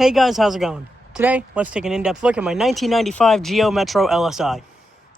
Hey guys, how's it going? Today, let's take an in-depth look at my 1995 Geo Metro LSI.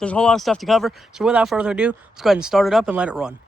There's a whole lot of stuff to cover, so without further ado, let's go ahead and start it up and let it run.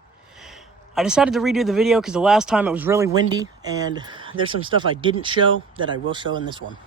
I decided to redo the video because the last time it was really windy, and there's some stuff I didn't show that I will show in this one.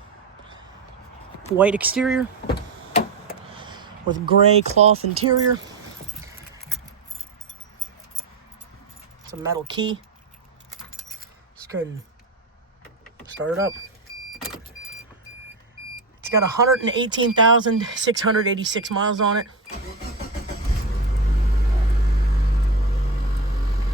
White exterior with gray cloth interior. It's a metal key. Let's go ahead and start it up. It's got 118,686 miles on it.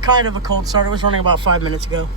Kind of a cold start. It was running about 5 minutes ago.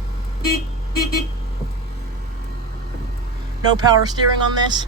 No power steering on this.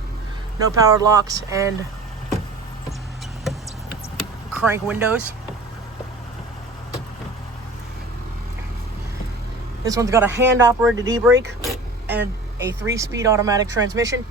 No power locks and crank windows. This one's got a hand-operated e-brake and a 3-speed automatic transmission.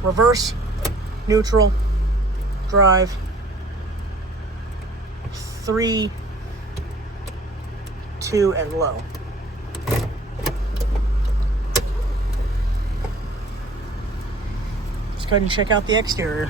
Reverse, neutral, drive, 3, 2, and low. Let's go ahead and check out the exterior.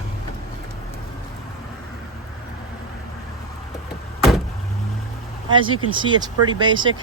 As you can see, it's pretty basic.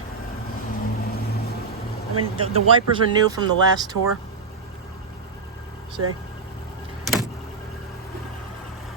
I mean, the wipers are new from the last tour. See?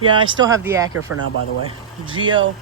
Yeah, I still have the Acura for now, by the way. Geo,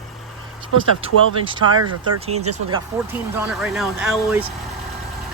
supposed to have 12-inch tires or 13s. This one's got 14s on it right now with alloys.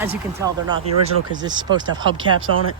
As you can tell, they're not the original because this is supposed to have hubcaps on it.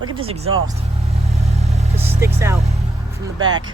Look at this exhaust. It just sticks out from the back.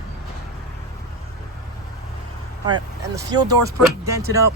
Alright, and the fuel door's pretty dented up.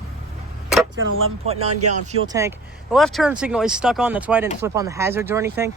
It's got an 11.9 gallon fuel tank. The left turn signal is stuck on, that's why I didn't flip on the hazards or anything.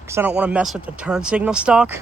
Because I don't want to mess with the turn signal stock.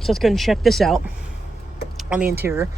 So let's go and check this out on the interior.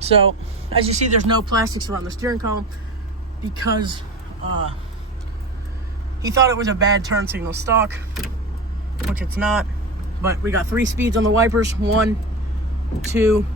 So, as you see, there's no plastics around the steering column because he thought it was a bad turn signal stock, which it's not. But we got 3 speeds on the wipers. 1, 2,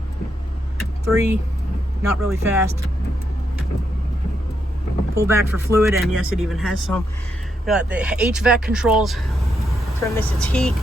3, not really fast. Pull back for fluid, and yes, it even has some. We got the HVAC controls. Trim this, it's heat.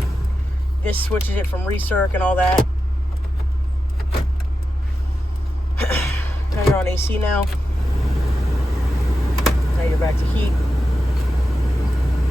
This switches it from recirc and all that. Now you're on AC now. Now you're back to heat.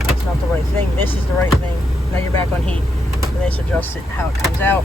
That's not the right thing. This is the right thing. Now you're back on heat. And this adjusts it how it comes out.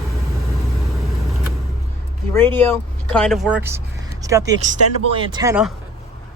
The radio kind of works. It's got the extendable antenna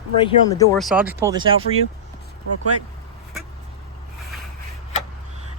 right here on the door, so I'll just pull this out for you real quick.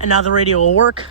And now the radio will work.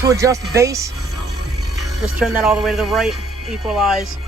To adjust bass, just turn that all the way to the right, equalize.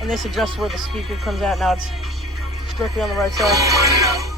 And this adjusts where the speaker comes out. Now it's strictly on the right side.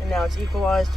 And now it's equalized.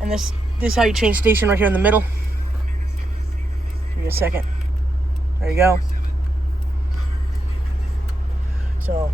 And this is how you change station right here in the middle. Give me a second. There you go. So,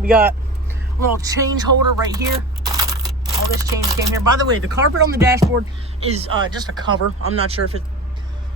we got a little change holder right here. All this change came here. By the way, the carpet on the dashboard is just a cover. I'm not sure if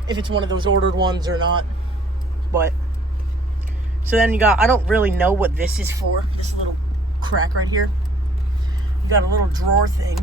it's one of those ordered ones or not. But, so then you got, I don't really know what this is for. This little crack right here. You got a little drawer thing.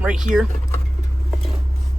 Right here.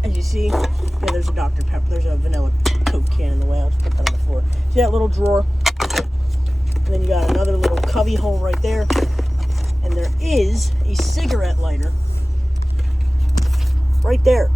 As you see, yeah, there's a Dr. Pepper. There's a vanilla Coke can in the way. I'll just put that on the floor. See that little drawer? And then you got another little cubby hole right there. And there is a cigarette lighter right there.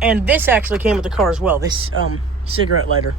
And this actually came with the car as well, this cigarette lighter.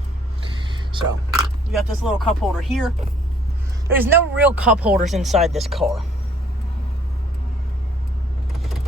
So, you got this little cup holder here. There's no real cup holders inside this car.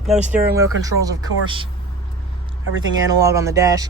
No steering wheel controls, of course. Everything analog on the dash.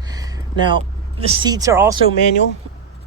Now, the seats are also manual.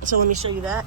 So let me show you that.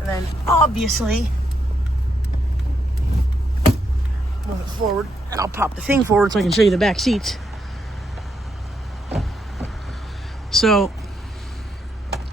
And then, obviously, move it forward. And I'll pop the thing forward so I can show you the back seats. So,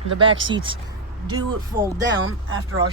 the back seats do fold down after I'll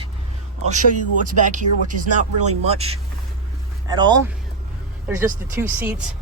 show you what's back here, which is not really much at all. There's just the 2 seats,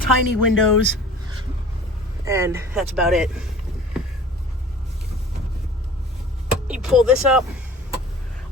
tiny windows, and that's about it. You pull this up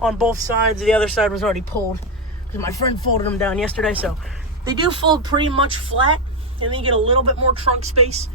on both sides. The other side was already pulled because my friend folded them down yesterday. So they do fold pretty much flat, and then you get a little bit more trunk space.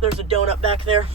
There's a donut back there.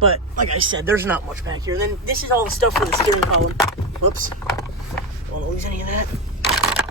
But like I said, there's not much back here. And then this is all the stuff for the steering column. Whoops. Don't want to lose any of that.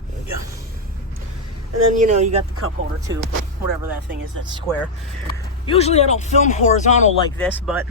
There we go. And then, you know, you got the cup holder too. Whatever that thing is that's square. Usually I don't film horizontal like this, but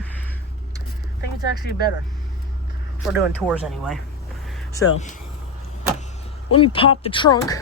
I think it's actually better for doing tours anyway. So, let me pop the trunk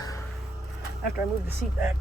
after I move the seat back.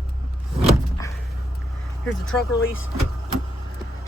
Here's the trunk release.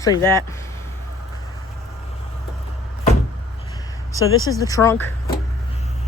Show you that. So this is the trunk.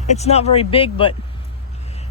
It's not very big, but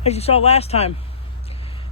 as you saw last time,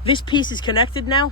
this piece is connected now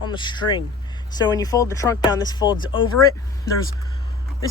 on the string. So when you fold the trunk down, this folds over it. This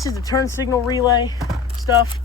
is the turn signal relay stuff.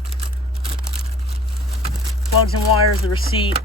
Plugs and wires, the receipt,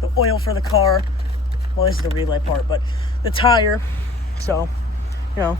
the oil for the car. Well, this is the relay part, but the tire. So, you know,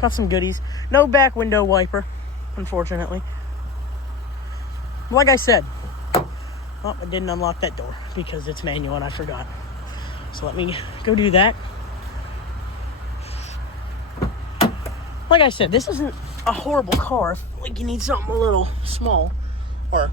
got some goodies. No back window wiper, unfortunately. Like I said, oh, I didn't unlock that door because it's manual and I forgot. So let me go do that. Like I said, this isn't a horrible car. Like you need something a little small or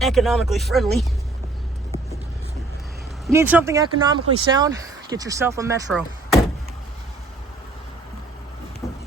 economically friendly. You need something economically sound, get yourself a Metro.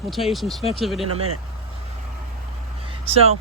We'll tell you some specs of it in a minute. So,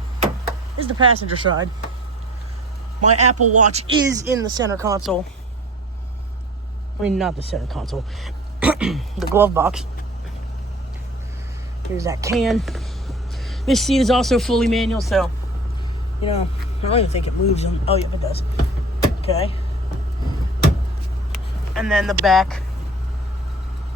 this is the passenger side. My Apple Watch is in the center console. I mean, not the center console. The glove box. Here's that can. This seat is also fully manual, so, you know, I don't even think it moves. Oh, yeah, it does. Okay. And then the back.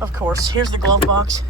Of course, here's the glove box.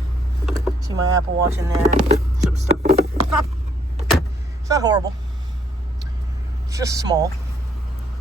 See my Apple Watch in there. Some stuff. It's not horrible. It's just small.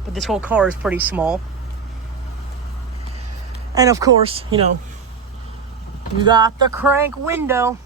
But this whole car is pretty small. And of course, you know, you got the crank window.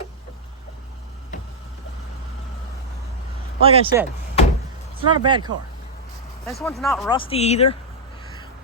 Like I said, it's not a bad car. This one's not rusty either.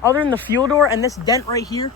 Other than the fuel door and this dent right here,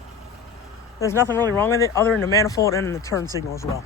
there's nothing really wrong with it other than the manifold and the turn signal as well.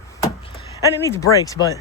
And it needs brakes, but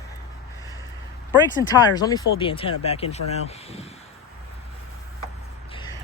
brakes and tires. Let me fold the antenna back in for now.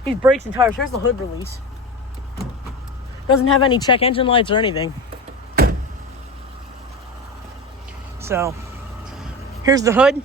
These brakes and tires. Here's the hood release. Doesn't have any check engine lights or anything. So, here's the hood.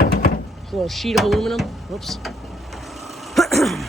It's a little sheet of aluminum. Whoops.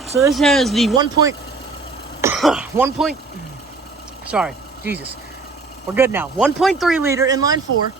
So this has the 1.3 liter inline 4,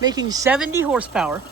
making 70 horsepower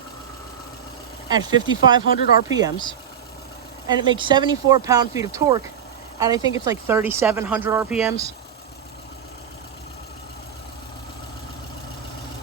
at 5,500 RPMs, and it makes 74 pound-feet of torque, and I think it's like 3,700 RPMs.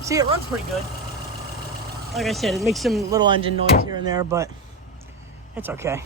See, it runs pretty good. Like I said, it makes some little engine noise here and there, but it's okay.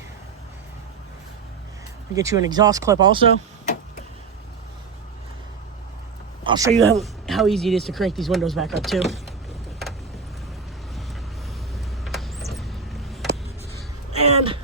I'll get you an exhaust clip also. I'll show you how easy it is to crank these windows back up too. And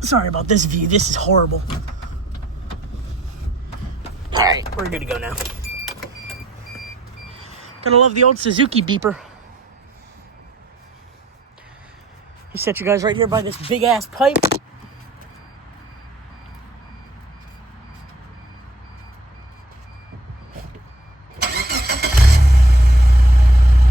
sorry about this view. This is horrible. All right, we're good to go now. Gonna love the old Suzuki beeper. He set you guys right here by this big ass pipe.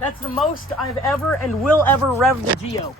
That's the most I've ever and will ever rev the Geo.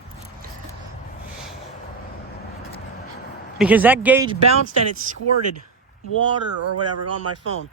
Because that gauge bounced and it squirted water or whatever on my phone.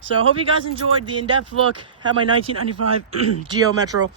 So I hope you guys enjoyed the in-depth look at my 1995 Geo Metro.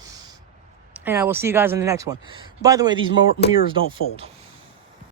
And I will see you guys in the next one. By the way, these mirrors don't fold.